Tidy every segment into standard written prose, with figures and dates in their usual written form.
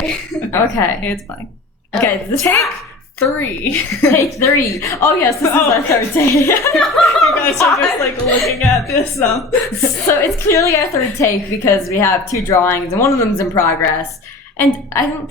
Okay. It's fine. Okay, Take 3. Take 3. Oh yes, this is our third take. You guys are just like looking at this. So it's clearly our third take because we have 2 drawings and one of them's in progress. And I don't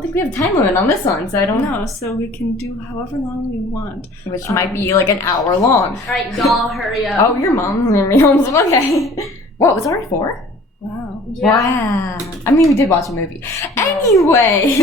think we have a time limit on this one, so I don't know. No, so we can do however long we want. Which might be like an hour long. Alright, y'all, hurry up. Oh, your mom's gonna be home. Okay. Whoa, it's already 4? Wow. Yeah. Wow. I mean, we did watch a movie. Anyway.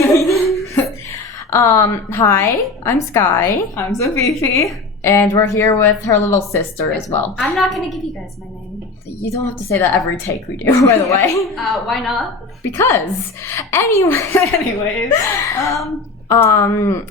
Hi, I'm Sky. I'm sofifi. And we're here with her little sister as well. I'm not gonna give you guys my name. You don't have to say that every take we do, by the way. Why not? Because. Anyway. Anyways.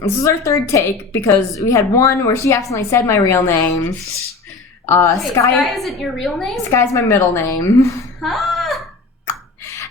This is our third take because we had one where she accidentally said my real name. Wait, Sky isn't your real name? Sky's my middle name. Huh?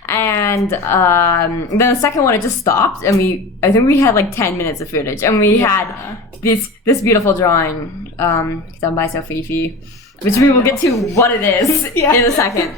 And then the second one, it just stopped, and I think we had like 10 minutes of footage, and we had this beautiful drawing done by sofifi, which we will get to what it is in a second.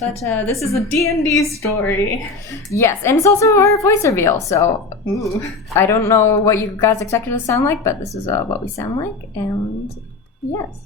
But this is a D&D story. Yes, and it's also our voice reveal, so Ooh. I don't know what you guys expected to sound like, but this is what we sound like, and yes.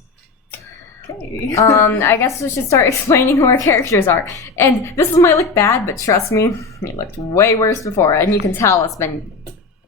Okay. I guess we should start explaining who our characters are. And this might look bad, but trust me, it looked way worse before, and you can tell it's been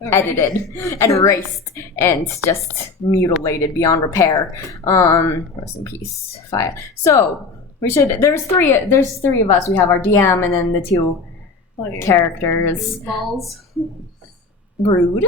edited and erased and just mutilated beyond repair. Rest in peace, Faya. So there's three of us. We have our DM and then the 2 characters. Balls. Rude.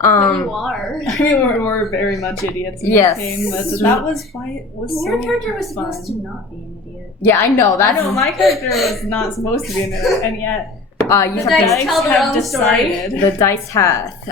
But you are. I mean, we're very much idiots in this game. That was why it was Your so character was fun. supposed to not be an idiot. Yeah, I know. I know, my character was not supposed to be an idiot, and yet you The have dice tell their have own story. decided. The dice hath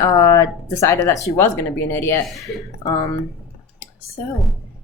decided that she was going to be an idiot.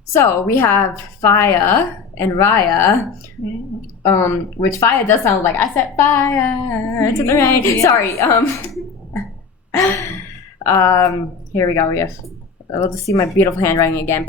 So we have Faya and Raya, which Faya does sound like I set fire to the rain. Yeah. Sorry. Here we go. We'll just see my beautiful handwriting again.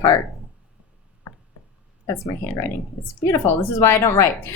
That's my handwriting. It's beautiful. This is why I don't write.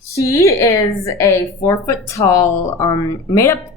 She is a 4 foot tall, made up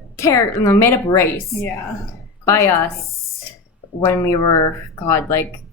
race. Yeah. By us when we were 5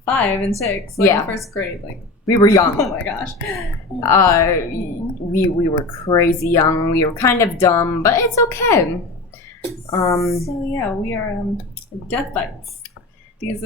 and 6. In first grade. We were young. Oh my gosh. We were crazy young. We were kind of dumb, but it's okay. We are death bites. These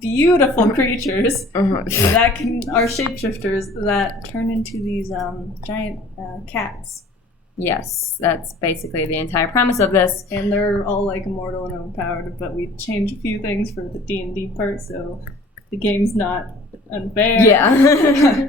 beautiful creatures that are shapeshifters that turn into these giant cats. Yes, that's basically the entire premise of this. And they're all immortal and overpowered, but we change a few things for the D&D part, so the game's not unfair. Yeah.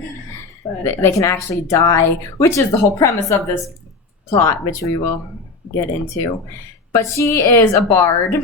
But they can actually die, which is the whole premise of this plot, which we will get into. But she is a bard,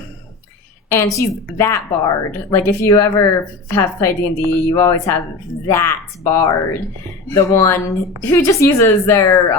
and she's that bard. If you ever have played D&D, you always have that bard. The one who just uses their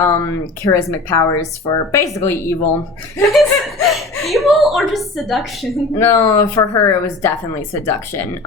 charismatic powers for basically evil. Evil or just seduction? No, for her it was definitely seduction.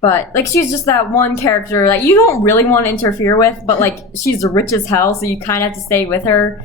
But she's just that one character that you don't really want to interfere with, but she's rich as hell, so you kind of have to stay with her,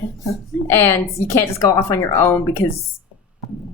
and you can't just go off on your own because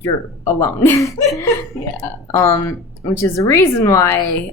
you're alone. yeah. Which is the reason why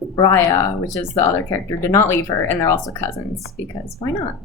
Raya, which is the other character, did not leave her, and they're also cousins because why not?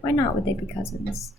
Why not would they be cousins?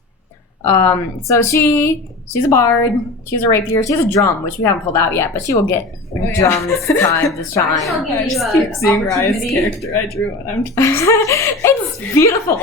So she's a bard, she's a rapier, she has a drum, which we haven't pulled out yet, but she will get drums this time. I just keep seeing Raya's character I drew when I'm It's beautiful.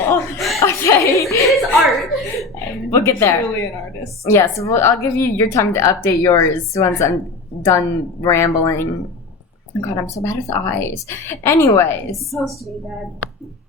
Okay. It is art. We'll get there. Truly an artist. Yeah, so I'll give you your time to update yours once I'm done rambling. Oh God, I'm so bad with eyes. Anyways. It's supposed to be bad.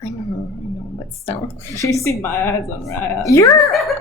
I know, but still. You see my eyes on Raya. Your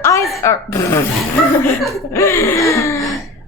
eyes are...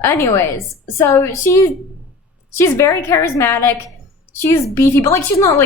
Anyways, so she's very charismatic. She's beefy, but she's not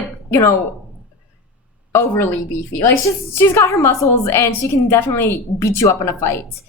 overly beefy. She's got her muscles and she can definitely beat you up in a fight.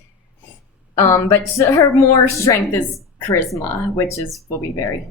But her more strength is charisma, which will be very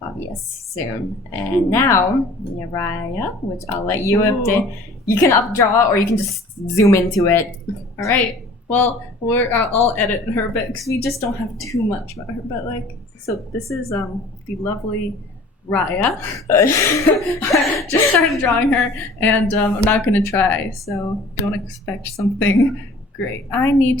obvious soon. And now, Raya, which I'll let you update. You can updraw or you can just zoom into it. All right. Well, I'll edit her a bit because we just don't have too much about her. But like, so this is the lovely Raya. I just started drawing her, and I'm not going to try, so don't expect something great. I need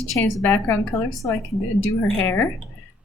to change the background color so I can do her hair.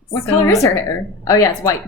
What color is her hair? Oh yeah, it's white.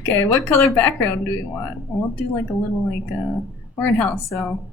Okay, what color background do we want? We'll do like a little we're in hell, so.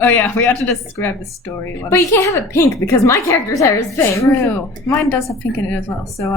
Oh yeah, we have to describe the story. But you can't have it pink because my character's hair is pink. True. Mine does have pink in it as well, so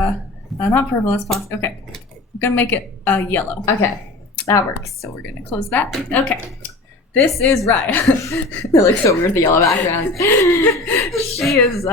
not purple, that's possible. Okay, I'm gonna make it yellow. Okay, that works. So we're gonna close that. Okay, this is Raya. It looks so weird with the yellow background. She is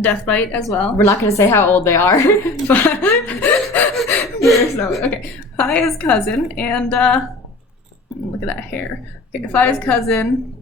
death bite as well. We're not gonna say how old they are. Okay, Faya's cousin, and look at that hair. Okay, Faya's cousin.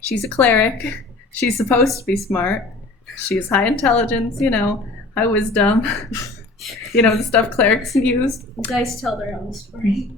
She's a cleric. She's supposed to be smart. She has high intelligence, high wisdom. The stuff clerics use. Guys tell their own story.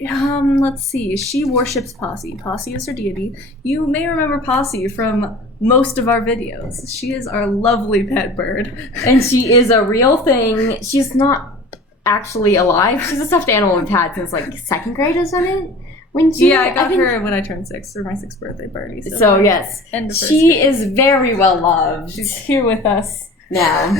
Let's see. She worships Posse. Posse is her deity. You may remember Posse from most of our videos. She is our lovely pet bird. And she is a real thing. She's not actually alive. She's a stuffed animal we've had since like 2nd grade, isn't it? I got her when I turned 6 for my 6th birthday party. So yes, she is very well loved. She's here with us now.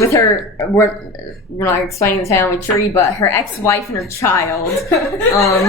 With her, we're not explaining the family tree, but her ex-wife and her child. Yeah,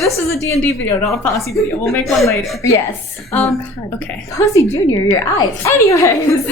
this is a D&D video, not a Posse video. We'll make one later. Yes. Okay. Posse Junior, your eyes. Anyways,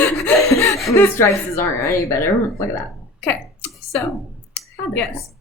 these stripes aren't any better. Look at that. Okay. So, yes,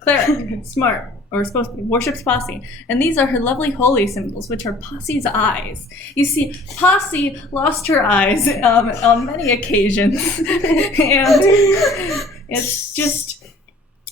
cleric, smart. Or supposed to be, worships Posse. And these are her lovely holy symbols, which are Posse's eyes. You see, Posse lost her eyes on many occasions. And it's just,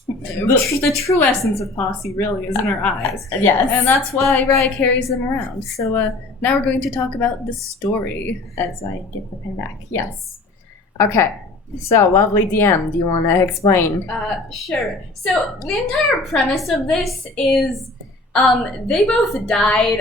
the true essence of Posse really is in her eyes. Yes. And that's why Raya carries them around. So now we're going to talk about the story. As I get the pen back. Yes. Okay. So, lovely DM, do you want to explain? Sure. So, the entire premise of this is they both died.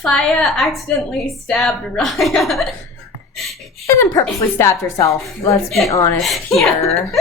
Faya accidentally stabbed Raya. And then purposely stabbed herself, let's be honest here.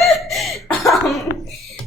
Yeah.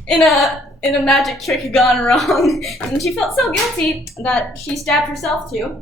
In a magic trick gone wrong. And she felt so guilty that she stabbed herself too.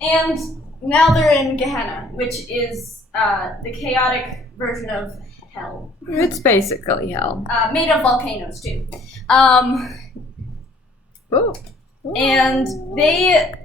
And now they're in Gehenna, which is the chaotic version of hell. It's basically hell. Made of volcanoes too. And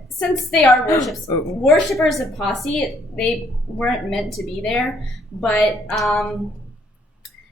since they are worshippers of Posse, they weren't meant to be there, but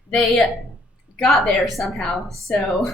they got there somehow, so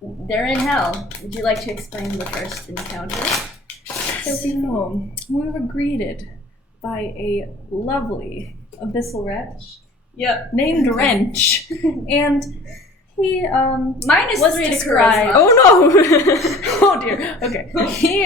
they're in hell. Would you like to explain the first encounter? So we were greeted by a lovely abyssal wretch. Yep. Named Wrench. And he minus was 3 to described. charisma. Oh no! Oh dear. Okay. He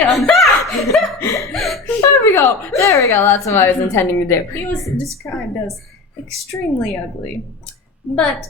There we go. That's what I was intending to do. He was described as extremely ugly. But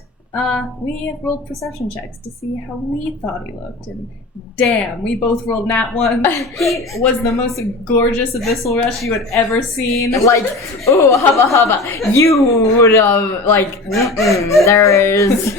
we rolled perception checks to see how we thought he looked, and damn, we both rolled nat 1. He was the most gorgeous abyssal wretch you had ever seen. Like, ooh, hubba hubba. You would have, there is...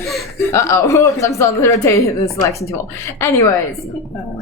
Uh-oh, whoops, I'm still rotating the selection tool. Anyways. You gotta,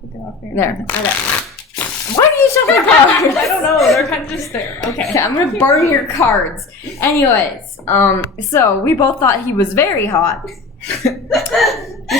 click it off here. There, okay. Why do you shuffle cards? I don't know, they're kind of just there. Okay, I'm gonna burn your cards. Anyways, so we both thought he was very hot. Which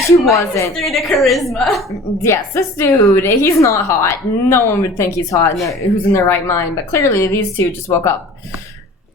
he wasn't. Minus 3 to charisma. Yes, this dude, he's not hot. No one would think he's hot who's in their right mind, but clearly these two just woke up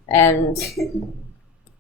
and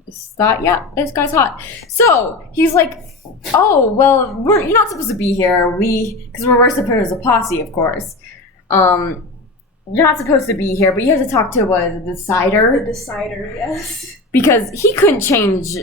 just thought, yeah, this guy's hot. So he's like, oh, well, you're not supposed to be here. Because we're worshippers of Posse, of course. You're not supposed to be here, but you have to talk to the decider. The decider, yes. Because he couldn't change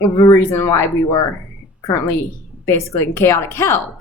the reason why we were currently basically in chaotic hell.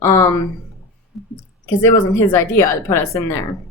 Because it wasn't his idea to put us in there.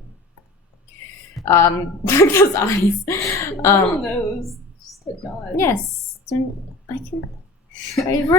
Those eyes. Little nose. Just a nod. Yes. We're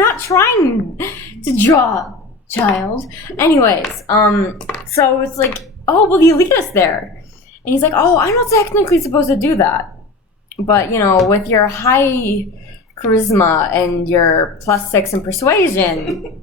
not trying to draw, child. Anyways, so it's like, oh, will you lead us there? And he's like, oh, I'm not technically supposed to do that. But, with your high charisma and your +6 in persuasion,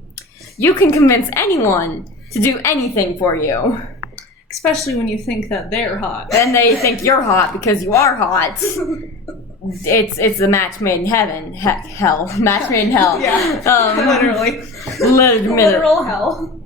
you can convince anyone to do anything for you. Especially when you think that they're hot. And they think you're hot because you are hot. It's a match made in heaven. Hell. Match made in hell. Yeah. Literal hell.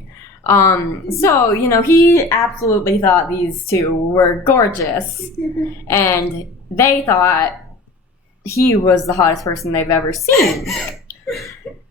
So, he absolutely thought these two were gorgeous. And they thought he was the hottest person they've ever seen.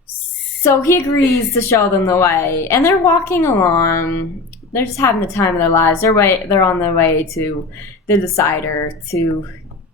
So he agrees to show them the way. And they're walking along. They're just having the time of their lives. They're on their way to the decider to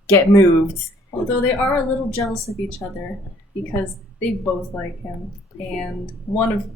get moved. Although they are a little jealous of each other because they both like him. And one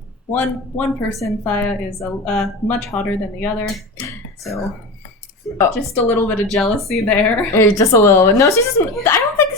person, Faya, is much hotter than the other. So just a little bit of jealousy there. Just a little bit. No, she's just, I don't think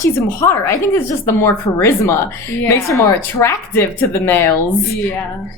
she's hotter. I think it's just the more charisma. Yeah. Makes her more attractive to the males. Yeah.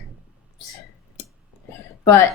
But,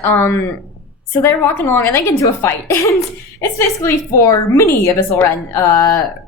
so they're walking along and they get into a fight. And it's basically for mini abyssal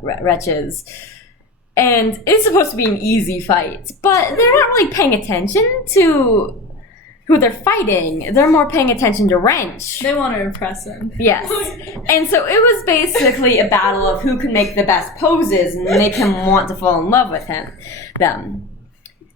wretches. And it's supposed to be an easy fight. But they're not really paying attention to who they're fighting. They're more paying attention to Wrench. They want to impress him. Yes. And so it was basically a battle of who could make the best poses and make him want to fall in love with them.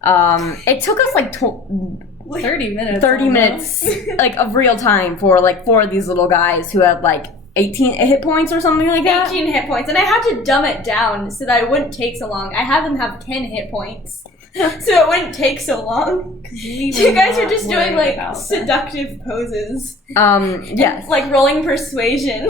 It took us like 30 minutes. 30 minutes like of real time for like 4 of these little guys who had like 18 hit points or something like that. 18 hit points. And I had to dumb it down so that it wouldn't take so long. I had them have 10 hit points. So it wouldn't take so long. You guys are just doing like seductive poses. Yes. And, like rolling persuasion.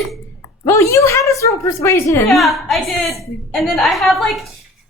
Well, you had us roll persuasion. Yeah, I did. And then I have like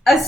a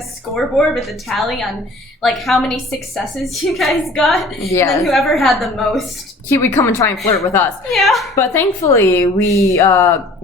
scoreboard with a tally on like how many successes you guys got. Yeah. And then whoever had the most, he would come and try and flirt with us. Yeah. But thankfully, we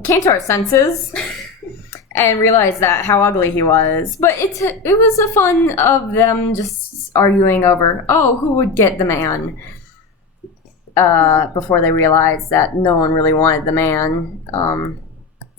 came to our senses and realized that how ugly he was. But it was a fun of them just arguing over, who would get the man, before they realized that no one really wanted the man.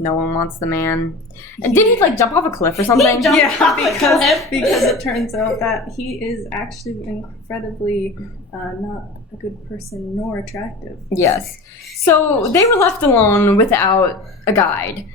No one wants the man. And did he like jump off a cliff or something? Because it turns out that he is actually incredibly not a good person nor attractive. Yes. So they were left alone without a guide.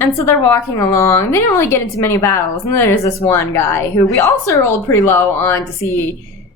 And so they're walking along. They didn't really get into many battles. And then there's this one guy who we also rolled pretty low on to see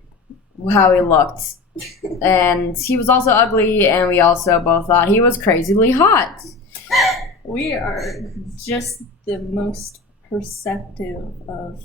how he looked. And he was also ugly, and we also both thought he was crazily hot. We are just the most perceptive of...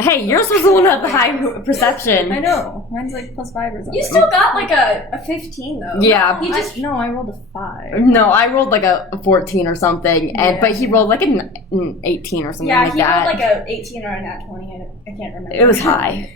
Hey, you're supposed to have the high perception. I know. Mine's like +5 or something. you still got like a 15 though. Yeah. I rolled a 5. No, I rolled like a 14 or something, but he rolled like an 18 or something like that. Yeah, he rolled like a 18 or a nat 20. I can't remember. It was high.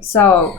So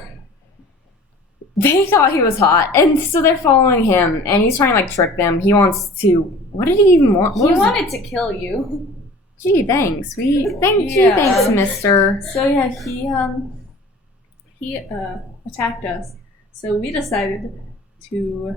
they thought he was hot, and so they're following him, and he's trying to like trick them. He wants to. What did he even want? He wanted to kill you. Gee, thanks. Thanks, Mister. So yeah, he attacked us. So we decided to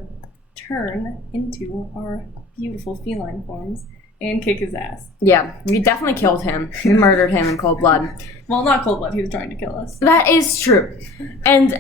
turn into our beautiful feline forms and kick his ass. Yeah, we definitely killed him. We murdered him in cold blood. Well, not cold blood. He was trying to kill us. That is true. And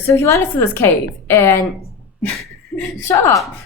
so he led us to this cave, and shut up.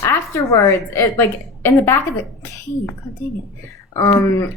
Afterwards, like in the back of the cave, god dang it.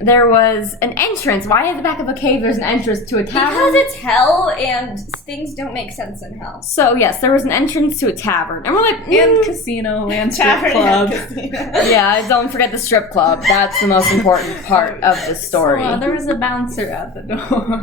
There was an entrance. Why at the back of a cave there's an entrance to a tavern? Because it's hell and things don't make sense in hell. So yes, there was an entrance to a tavern. And we're like, and casino and strip club. Yeah, don't forget the strip club. That's the most important part of the story. So, there was a bouncer at the door.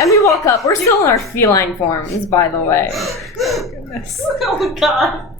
And we walk up. We're still in our feline forms, by the way. Oh, goodness. Oh god.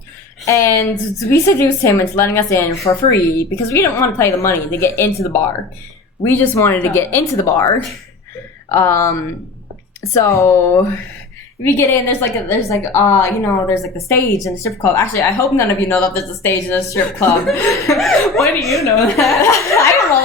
And we seduced him into letting us in for free because we didn't want to pay the money to get into the bar. We just wanted to get into the bar. So we get in. There's like the stage in the strip club. Actually, I hope none of you know that there's a stage in a strip club. Why do you know that? I don't know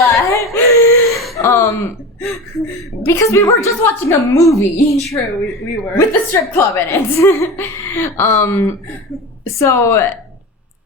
that. Because we were just watching a movie. True, we were. With the strip club in it. So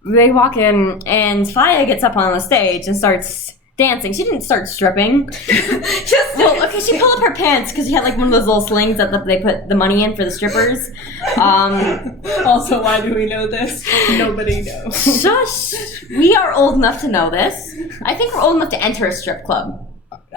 they walk in, and Faya gets up on the stage and starts dancing. She didn't start stripping. She pulled up her pants because she had like one of those little slings that they put the money in for the strippers. Also, why do we know this? Nobody knows. Shush! We are old enough to know this. I think we're old enough to enter a strip club.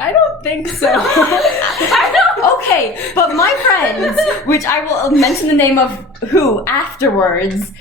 I don't think so. Okay, but my friends, which I will mention the name of who afterwards,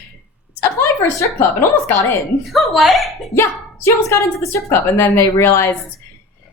applied for a strip club and almost got in. What? Yeah. She almost got into the strip club, and then they realized,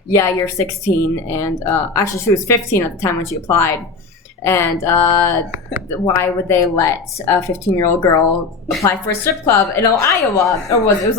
yeah, you're 16, and actually she was 15 at the time when she applied, and why would they let a 15-year-old girl apply for a strip club in Iowa? Or it was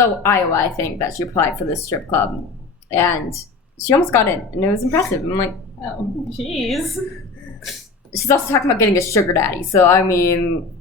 Iowa, I think, that she applied for this strip club, and she almost got in, and it was impressive. I'm like, oh, jeez. She's also talking about getting a sugar daddy, so I mean,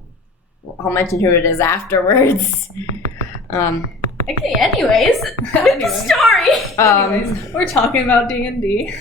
I'll mention who it is afterwards. Okay, anyways, with the story. Anyways, we're talking about D&D.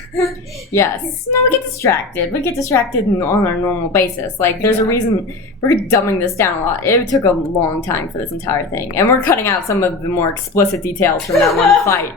Yes. No, we get distracted. On our normal basis. Like, there's a reason we're dumbing this down a lot. It took a long time for this entire thing. And we're cutting out some of the more explicit details from that one fight.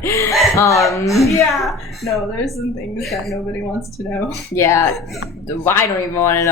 Yeah. No, there's some things that nobody wants to know. Yeah. I don't even want to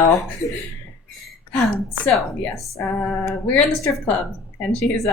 know. So, yes. We're in the strip club, and she's,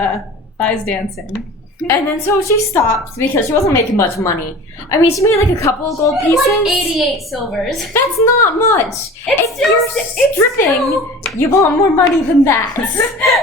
Fi's dancing. And then so she stopped because she wasn't making much money. I mean, she made like a couple of gold pieces. Like 88 silvers. That's not much. If you're stripping, you want more money than that.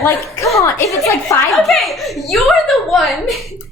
Like, come on. If it's like 5... Okay, you're the one.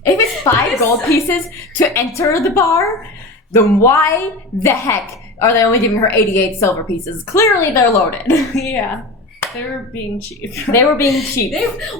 If it's 5 gold pieces to enter the bar, then why the heck are they only giving her 88 silver pieces? Clearly they're loaded. Yeah. They were being cheap. They were being cheap.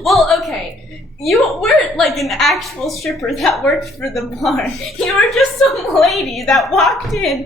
Well, okay. You weren't like an actual stripper that worked for the bar. You were just some lady that walked in,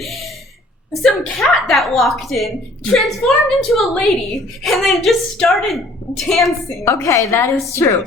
some cat that walked in, transformed into a lady, and then just started dancing. Okay, that is true.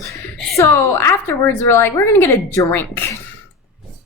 So afterwards, we're like, we're gonna get a drink.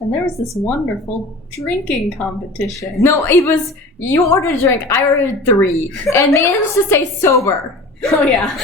And there was this wonderful drinking competition. No, it was, you ordered a drink, I ordered 3, and managed to stay sober. Oh, yeah.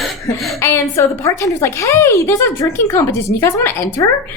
And so the bartender's like, hey, there's a drinking competition. You guys want to enter?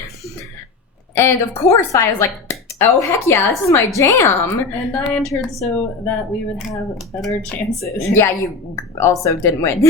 And of course, I was like, oh, heck yeah, this is my jam. And I entered so that we would have better chances. Yeah, you also didn't win.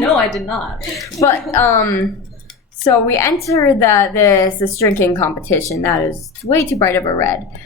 No, I did not. But, so we enter this drinking competition that is way too bright of a red.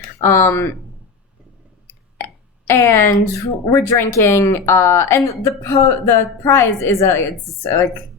And we're drinking, and the prize is it's like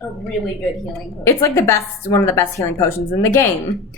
a really good healing potion. It's like one of the best healing potions in the game.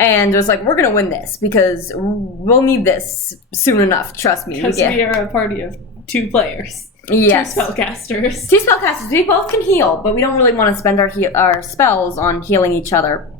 And it was like, we're gonna win this because we'll need this soon enough. Trust me. Because we are a party of 2 players. Yes. 2 spellcasters. 2 spellcasters. We both can heal, but we don't really want to spend our spells on healing each other.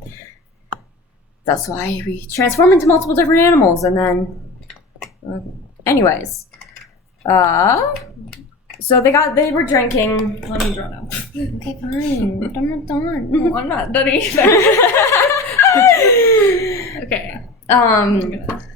That's why we transform into multiple different animals, and then... anyways. So they were drinking... Let me draw now. Okay, fine. I'm not done. Well, I'm not done either. Okay.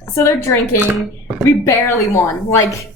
So they're drinking. We barely won. Like,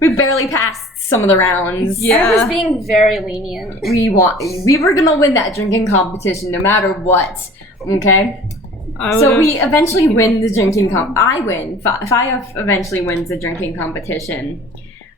we barely passed some of the rounds. I was being very lenient. We were gonna win that drinking competition no matter what. Okay? So we eventually win the drinking I win. Faya eventually wins the drinking competition.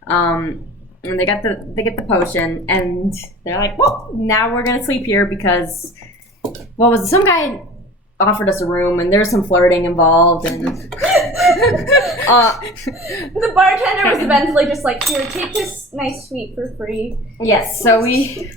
And they get the potion, and they're like, well, now we're gonna sleep here because what was it? Some guy offered us a room, and there's some flirting involved, and the bartender was eventually just like, here, take this nice sweet for free. Yes, so we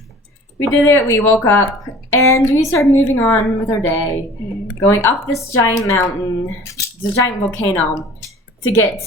did it. We woke up, and we started moving on with our day, going up this giant mountain, this giant volcano, to get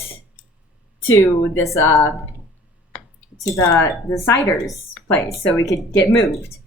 to this to the cider's place, so we could get moved.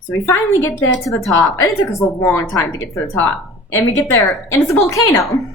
So we finally get there to the top, and it took us a long time to get to the top. And we get there, and it's a volcano.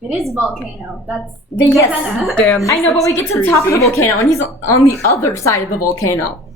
It is a volcano. That's Yes. Damn, I know, but we get to the top of the volcano, and he's on the other side of the volcano.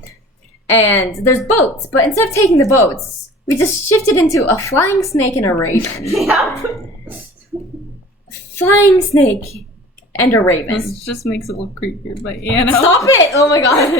And there's boats, but instead of taking the boats, we just shifted into a flying snake and a raven. Yeah. Flying snake and a raven. This just makes it look creepier, but you know. Stop it! Oh my god.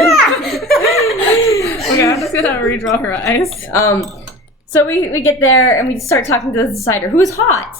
Okay, I'm just gonna redraw her eyes. So we get there and we start talking to the decider, who is hot.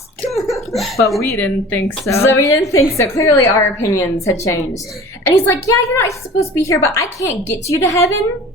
But we didn't think so. So we didn't think so. Clearly our opinions had changed. And he's like, yeah, you're not supposed to be here, but I can't get you to heaven.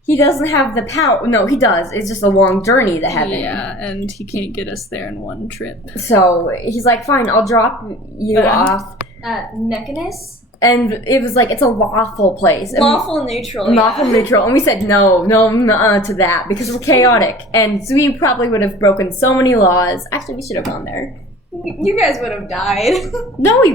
He doesn't have the power. No, he does. It's just a long journey to heaven. Yeah, and he can't get us there in one trip. So he's like, fine, I'll drop you off. Mechanus? And it was like, it's a lawful place. Lawful neutral. Lawful neutral. And we said no to that because we're chaotic. And so we probably would have broken so many laws. Actually, we should have gone there. You guys would have died. No, we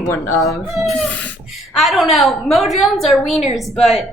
wouldn't have. I don't know. Modrons are wieners, but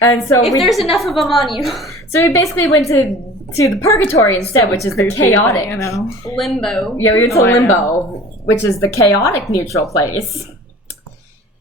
And so if there's enough of them on you. So we basically went to the purgatory instead, which is the chaotic. You know. Limbo. Yeah, we went to I limbo, know. which is the chaotic neutral place.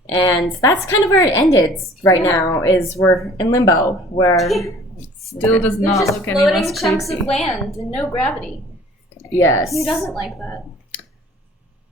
And that's kind of where it ended right now, is we're in limbo, where... Still does There's not just look any floating less chunks creepy. of land and no gravity. Yes. Who doesn't like that?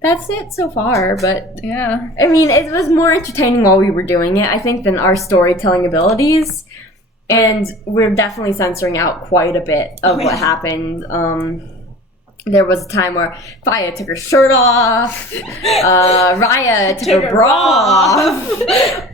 That's it so far, but... Yeah. I mean, it was more entertaining while we were doing it, I think, than our storytelling abilities. And we're definitely censoring out quite a bit of what happened. There was a time where Faya took her shirt off, Raya took her bra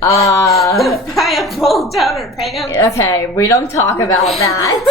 off. Faya pulled down her pants. Okay, we don't talk about that.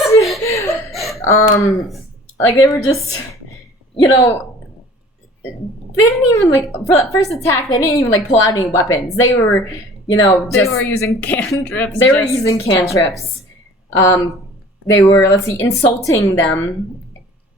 Like, they were just, you know, they didn't even, like, for that first attack, they didn't even, like, pull out any weapons. They were, you know, just... They were using cantrips. They were using cantrips. They were, let's see, insulting them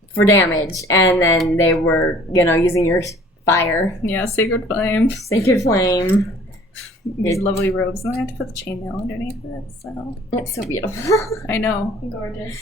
for damage, and then they were, you know, using your fire. Yeah, sacred flame. Sacred flame. These lovely robes, and I have to put the chainmail underneath it, so... It's so beautiful. I know. Gorgeous.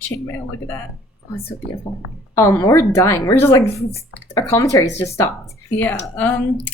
Chainmail, look at that. Oh, it's so beautiful. We're dying. We're just like, our commentary's just stopped. Yeah,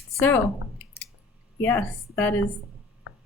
so, yes, that is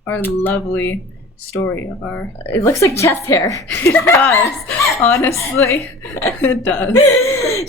our lovely story of our... It looks like chest hair. It does, honestly. It does.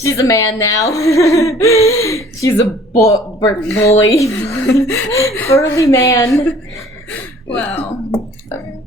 She's a man now. She's a bully. Burly man. Wow.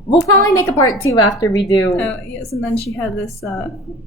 We'll probably make a part 2 after we do... Yes, and then she had this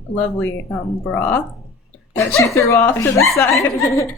lovely bra that she threw off to the side.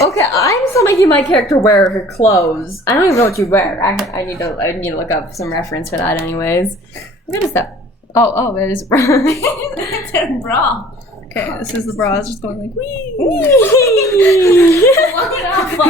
Okay, I'm still making my character wear her clothes. I don't even know what you wear. I need to look up some reference for that anyways. What is that? Oh, it is bra. It's a bra. Okay, this is the bra. It's just going like, wee!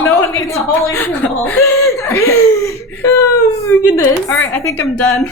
No one needs a holy symbol. Oh my goodness. Alright, I think I'm done.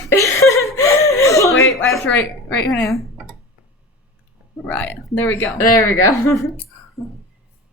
Wait, I have to write her name. Raya. There we go. There we go.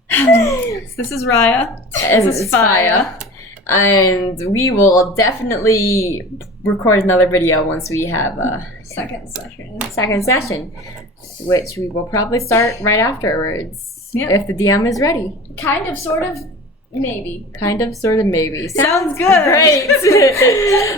So this is Raya. And This is Faya. And we will definitely record another video once we have a Second session. second session, which we will probably start right afterwards. Yep. If the DM is ready. Kind of, sort of, maybe. Kind of, sort of, maybe. Sounds good. Great.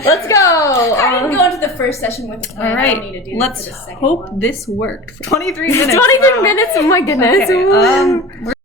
Let's go. I didn't go into the first session with a plan. I Alright, don't need to do let's this for the second hope one. this worked. 23 minutes. 23 wow. minutes. Oh my goodness. Okay, Ooh. we're